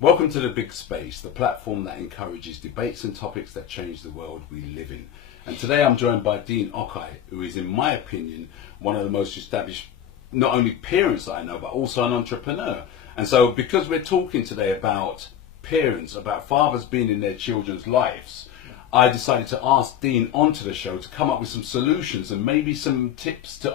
Welcome to The Big Space, the platform that encourages debates and topics that change the world we live in. And today I'm joined by Dean Okai, who is, in my opinion, one of the most established, not only parents that I know, but also an entrepreneur. And so because we're talking today about parents, about fathers being in their children's lives, I decided to ask Dean onto the show to come up with some solutions and maybe some tips to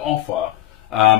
offer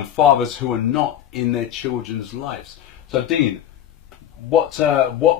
fathers who are not in their children's lives. So Dean, what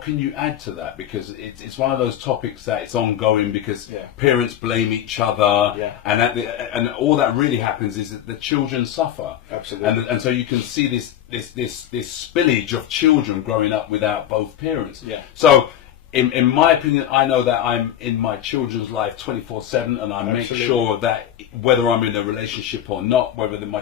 can you add to that? Because it's one of those topics that it's ongoing because parents blame each other, and all that really happens is that the children suffer. Absolutely. And so you can see this spillage of children growing up without both parents. Yeah. So in my opinion, I know that I'm in my children's life 24/7, and I make sure that whether I'm in a relationship or not, whether my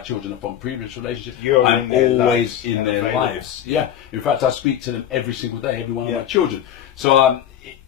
children are from previous relationships, I'm always in their lives. Yeah. In fact, I speak to them every single day, every one of my children. So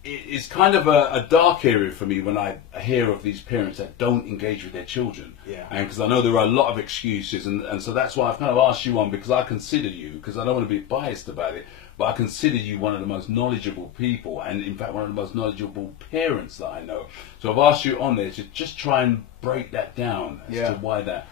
it's kind of a dark area for me when I hear of these parents that don't engage with their children. Yeah. And because I know there are a lot of excuses, and so that's why I've kind of asked you on, because I consider you, because I don't want to be biased about it, but I consider you one of the most knowledgeable people, and in fact one of the most knowledgeable parents that I know. So I've asked you on there to just try and break that down as to why that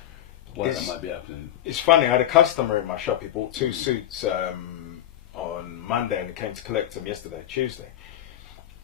might be happening. It's funny, I had a customer in my shop. He bought two suits on Monday and he came to collect them yesterday, Tuesday.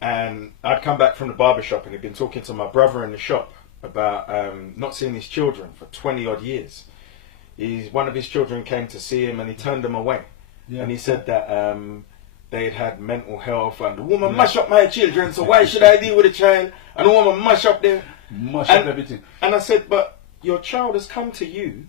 And I'd come back from the barber shop and he'd been talking to my brother in the shop about not seeing his children for 20 odd years. One of his children came to see him and he turned them away. Yeah. And he said that they'd had mental health, and the woman mash up my children, so why should I deal with a child? And the woman mash up everything. And I said, but your child has come to you,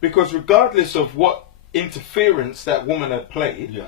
because regardless of what interference that woman had played,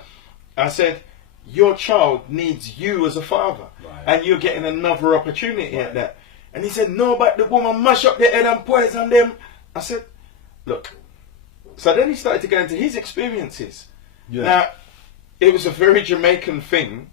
I said, your child needs you as a father, and you're getting another opportunity at that. And he said, no, but the woman mash up their head and poison them. I said, look. So then he started to go into his experiences. Yeah. Now, it was a very Jamaican thing,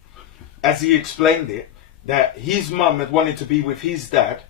as he explained it, that his mum had wanted to be with his dad.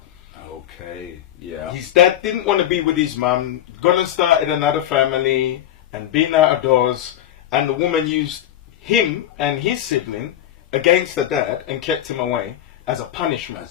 Okay, yeah. His dad didn't want to be with his mum, gone and started another family, and been out of doors, and the woman used him and his sibling against the dad and kept him away as a punishment.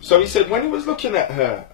So he said when he was looking at her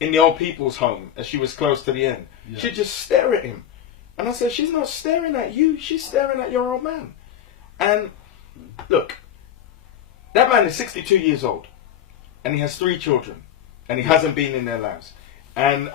in the old people's home, as she was close to the end, she'd just stare at him. And I said, she's not staring at you, she's staring at your old man. And look, that man is 62 years old and he has 3 children and he hasn't been in their lives. And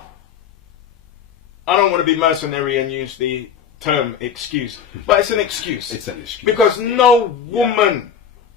I don't want to be mercenary and use the term excuse, but it's an excuse. It's an excuse. Because no woman,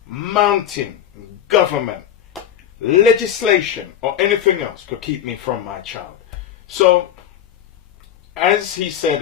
mountain, government, legislation or anything else could keep me from my child. So as he said,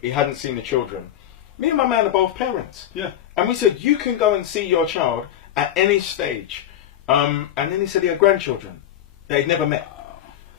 he hadn't seen the children. Me and my man are both parents. Yeah. And we said, you can go and see your child at any stage. And then he said he had grandchildren they'd never met.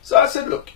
So I said, look,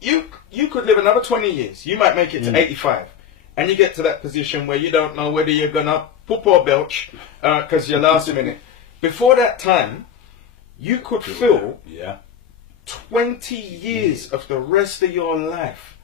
you could live another 20 years. You might make it to 85. And you get to that position where you don't know whether you're going to poop or belch because you're last minute. Before that time, you could fill 20 years of the rest of your life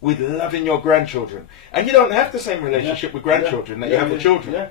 with loving your grandchildren. And you don't have the same relationship with grandchildren that you have with children.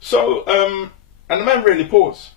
So, and the man really paused.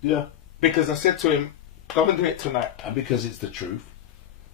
Yeah. Because I said to him, come and do it tonight. And because it's the truth.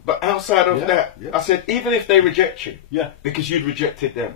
But outside of that, I said, even if they reject you, because you'd rejected them,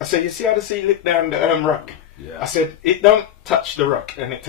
I said, you see how the sea lick down the rock? Yeah. I said, it don't touch the rock. And it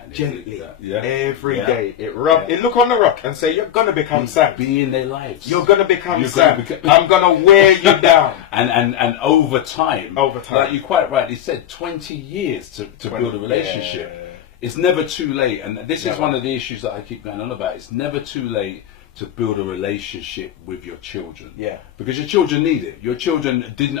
gently, every day, it rub, it look on the rock and say, you're going to become sand. Be in their lives. You're going to become sand. I'm going to wear you down. And over time, like you quite rightly said, 20 years to build a relationship. Yeah. It's never too late. And this is one of the issues that I keep going on about. It's never too late to build a relationship with your children. Yeah. Because your children need it. Your children didn't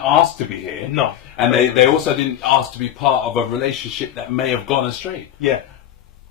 ask to be here. No. And they also didn't ask to be part of a relationship that may have gone astray. Yeah.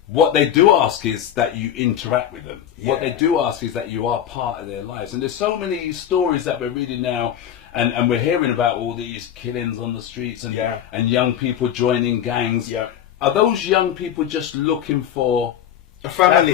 What they do ask is that you interact with them. Yeah. What they do ask is that you are part of their lives. And there's so many stories that we're reading now, and we're hearing about all these killings on the streets and young people joining gangs. Yeah. Are those young people just looking for a family?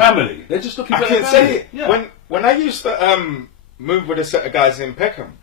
They're just looking for a family. I can say it. Yeah. When I used to move with a set of guys in Peckham,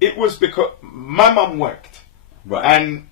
it was because my mum worked. Right. And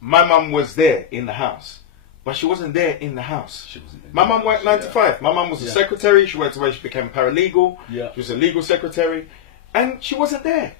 my mum was there in the house, but she wasn't there in the house. She wasn't in My the mum house, worked 9 to 5. My mum was a secretary. She worked away. She became paralegal. Yeah. She was a legal secretary, and she wasn't there.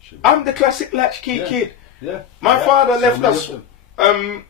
She- I'm the classic latchkey Yeah. kid. Yeah. My Yeah. father So left many us of them.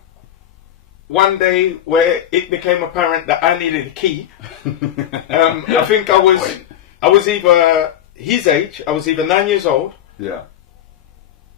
one day where it became apparent that I needed a key. I think I was either his age. I was either 9 years old Yeah.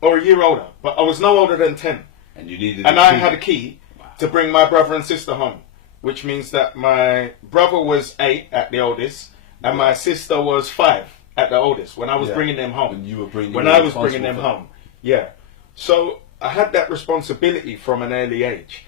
or a year older, but I was no older than 10. And you needed. And a I key. had a key Wow. to bring my brother and sister home, which means that my brother was 8 at the oldest, and my sister was 5 at the oldest when I was Yeah. bringing them home. When you were bringing. When you I were was bringing them responsible home. Yeah. So I had that responsibility from an early age.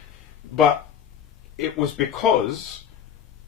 But it was because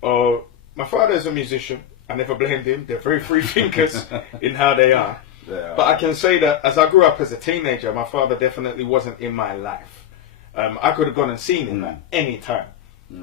my father is a musician. I never blamed him. They're very free thinkers in how they are. Yeah. But I can say that as I grew up as a teenager, my father definitely wasn't in my life. I could have gone and seen him at any time.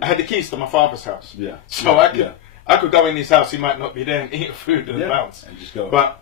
I had the keys to my father's house. Yeah. So Yeah. I could go in his house. He might not be there and eat food and Yeah. bounce. And just go. But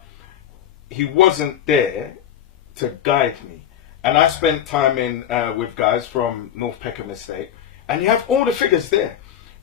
he wasn't there to guide me. And I spent time in with guys from North Peckham Estate, and you have all the figures there,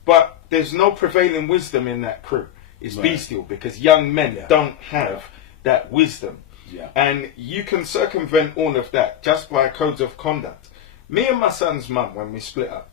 but there's no prevailing wisdom in that crew. It's Right. bestial because young men Yeah. don't have that wisdom. Yeah. And you can circumvent all of that just by codes of conduct. Me and my son's mum, when we split up,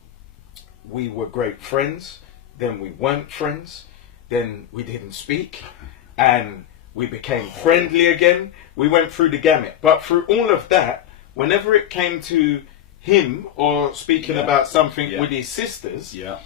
we were great friends, then we weren't friends, then we didn't speak, and we became friendly again. We went through the gamut. But through all of that, whenever it came to him or speaking Yeah. about something Yeah. with his sisters, Yeah.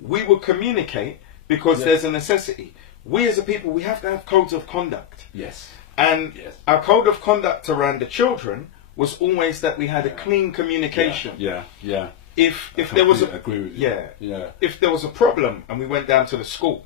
we would communicate because Yeah. there's a necessity. We as a people, we have to have codes of conduct. Yes. And Yes. our code of conduct around the children was always that we had a clean communication. Yeah. Yeah. If there was a agree with you. yeah, Yeah. if there was a problem and we went down to the school,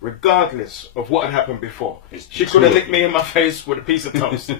regardless of what had happened before, It's she the could have two of licked me in my face with a piece of toast.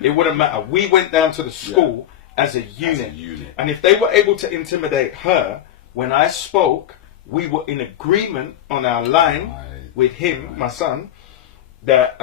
It wouldn't matter. We went down to the school as a unit. unit. And if they were able to intimidate her, when I spoke, we were in agreement on our line Right. with him, Right. my son, that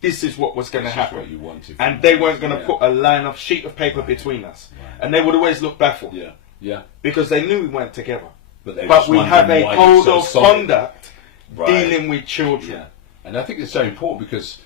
this is what was going to This is happen. what you wanted And from they us. weren't going to Yeah. put a line of sheet of paper Right. between us. Right. And they would always look baffled Yeah. Yeah. because they knew we weren't together. They But just we wondering have a why code you're so of solid. conduct Right. dealing with children. Yeah, and I think it's so important because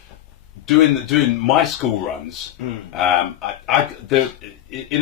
doing my school runs, in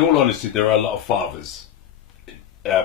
all honesty, there are a lot of fathers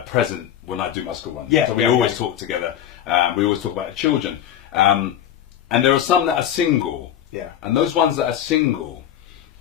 present when I do my school runs. Yeah, so we yeah, always yeah. talk together. We always talk about the children, and there are some that are single. Yeah. And those ones that are single,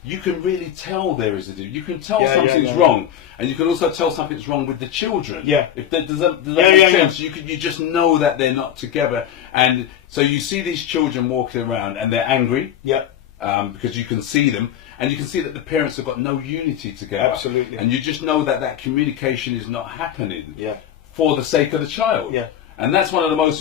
you can really tell there is you can tell Yeah, something's yeah. wrong, and you can also tell something's wrong with the children. Yeah. If that does that Yeah, make yeah, sense? You just know that they're not together, and so you see these children walking around and they're angry Yeah. because you can see them, and you can see that the parents have got no unity together. Absolutely. And you just know that that communication is not happening. Yeah. For the sake of the child. Yeah. And that's one of the most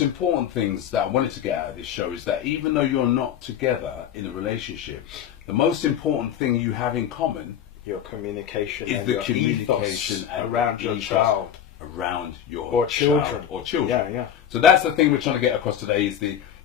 important things that I wanted to get out of this show is that even though you're not together in a relationship, the most important thing you have in common Your communication is and the your communication ethos and around your ethos child. around your Or child children. or children. Yeah, yeah. So that's the thing we're trying to get across today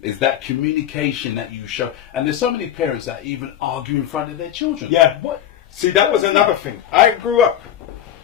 is that communication that you show. And there's so many parents that even argue in front of their children. Yeah. What? See, that was another thing. I grew up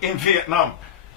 in Vietnam.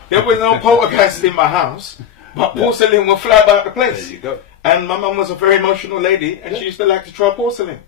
There was no poltergeist in my house, but porcelain would fly about the place. There you go. And my mum was a very emotional lady, and she used to like to try porcelain.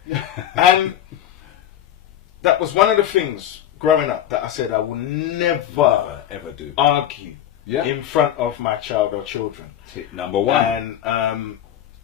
And that was one of the things growing up that I said I will never Ever do. argue Yeah. in front of my child or children. Tip number one. And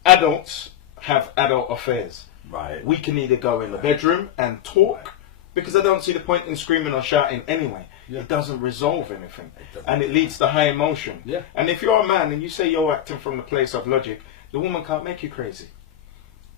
adults have adult affairs. Right. We can either go in the bedroom and talk, because I don't see the point in screaming or shouting anyway. Yeah. It doesn't resolve anything. doesn't. And it leads to high emotion. Yeah. And if you're a man and you say you're acting from the place of logic, the woman can't make you crazy.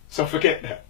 So forget that.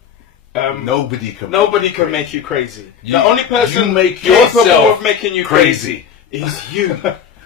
Nobody can. Nobody can make you crazy. You- The only person you make capable yourself of making you crazy. crazy is you.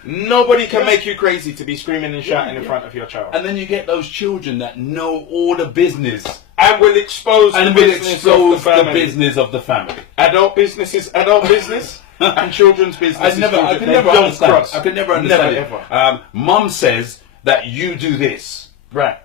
Nobody can make you crazy to be screaming and shouting in front of your child. And then you get those children that know all the business And will expose and the will business expose of the family. business of the family. Adult business is adult business, and children's business I is could children. They never don't understand. cross. I could never understand Never, it. ever. Mum says that you do this. Right.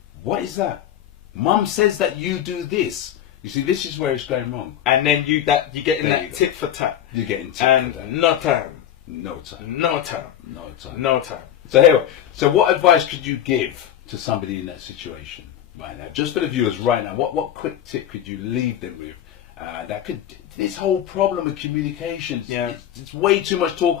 What is that? Mum says that you do this. You see, this is where it's going wrong. And then you get in There you that go. tit for tat. You're getting tit And for tat. no time. No time. No time. No time. No time. So anyway, so what advice could you give to somebody in that situation right now? Just for the viewers right now, what quick tip could you leave them with? That could, this whole problem of communications, Yeah. it's way too much talk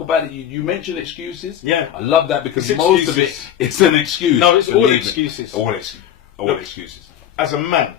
about it. You mentioned excuses. Yeah. I love that because It's most of it, excuses. it's an excuse. No, it's all believe me. excuses. All excuses. All Look, excuses. As a man,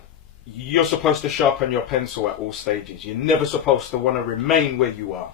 you're supposed to sharpen your pencil at all stages. You're never supposed to want to remain where you are.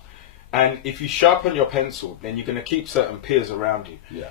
And if you sharpen your pencil, then you're going to keep certain peers around you. Yeah.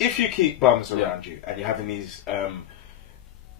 If you keep bums around you and you're having these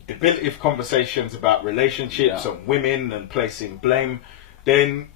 debilitative conversations about relationships Yeah. and women and placing blame, then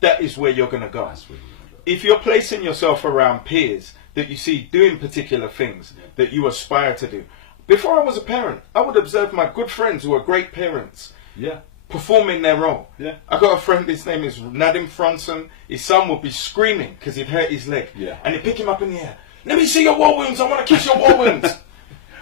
that is where you're going to go. That's where you're gonna go. If you're placing yourself around peers that you see doing particular things that you aspire to do. Before I was a parent, I would observe my good friends who are great parents Yeah. performing their role. Yeah. I got a friend, his name is Nadim Franson. His son would be screaming because he'd hurt his leg. Yeah. And he'd pick him up in the air. Let me see your war wounds. I want to kiss your war wounds.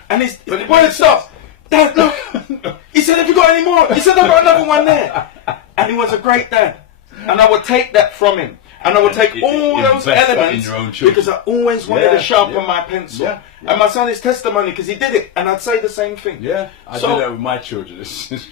And his word stops. Dad, look. He said, have you got any more? He said, I've got another one there. And he was a great dad. And I would take that from him. And I would take all those invest that in elements your own children. because I always wanted Yeah, to sharpen yeah. my pencil. Yeah, yeah. And my son is testimony because he did it. And I'd say the same thing. Yeah. I So- do that with my children. It's-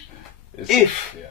If- yeah.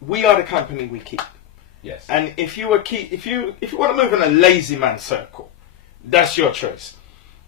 We are the company we keep. Yes. And if you want to move in a lazy man circle, that's your choice.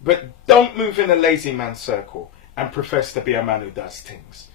But don't move in a lazy man circle and profess to be a man who does things.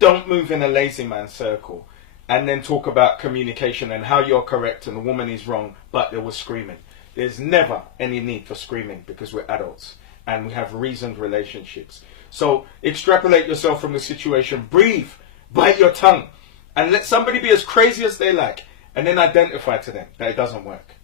Don't move in a lazy man circle and then talk about communication and how you're correct and the woman is wrong, but there was screaming. There's never any need for screaming because we're adults and we have reasoned relationships. So extrapolate yourself from the situation, breathe, bite your tongue, and let somebody be as crazy as they like, and then identify to them that it doesn't work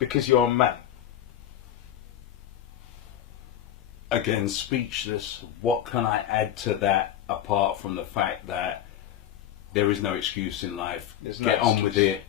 because you're a man. Again, speechless. What can I add to that apart from the fact that there is no excuse in life? There's no Get on with excuse. it.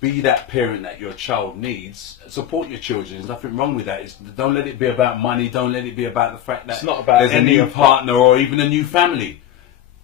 Be that parent that your child needs. Support your children. There's nothing wrong with that. Don't let it be about money. Don't let it be about the fact that It's not about there's a any new of that. partner or even a new family.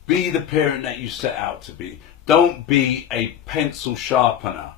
Be the parent that you set out to be. Don't be a pencil sharpener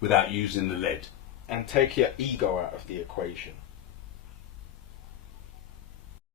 without using the lead. And take your ego out of the equation.